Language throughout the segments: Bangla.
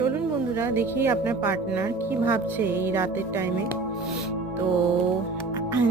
চলুন বন্ধুরা, দেখি আপনার পার্টনার কি ভাবছে এই রাতের টাইমে। তো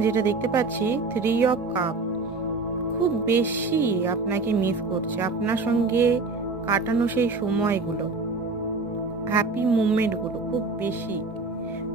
যেটা দেখতে পাচ্ছি, 3 অফ কাপ, খুব বেশি আপনাকে মিস করছে। আপনার সঙ্গে কাটানো সেই সময়গুলো, হ্যাপি মুভমেন্টগুলো খুব বেশি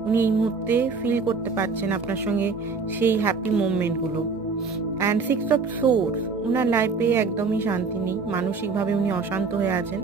উনি এই মুহূর্তে ফিল করতে পারছেন আপনার সঙ্গে সেই হ্যাপি মুভমেন্টগুলো। অ্যান্ড 6 অফ সোর্স, ওনার লাইফে একদমই শান্তি নেই, মানসিকভাবে উনি অশান্ত হয়ে আছেন।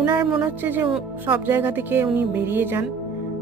ওনার মনে হচ্ছে যে সব জায়গা থেকে উনি বেরিয়ে যান,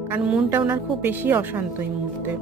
কারণ মনটা ওনার খুব বেশি অশান্ত এই মুহূর্তে,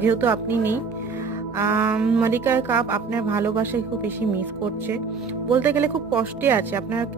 যেহেতু আপনি নেই। মালিকার কাপ আপনার ভালোবাসায় খুব বেশি মিস করছে, বলতে গেলে খুব কষ্টে আছে,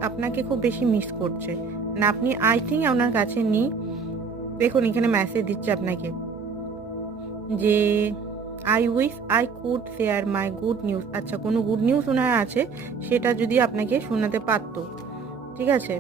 আপনাকে খুব বেশি মিস করছে না। আপনি আই থিঙ্ক ওনার কাছে নেই। দেখুন এখানে মেসেজ দিচ্ছে আপনাকে যে I wish I could share my good news. আচ্ছা, কোনো গুড নিউজ ওনার আছে, সেটা যদি আপনাকে শোনাতে পারতো, ঠিক আছে।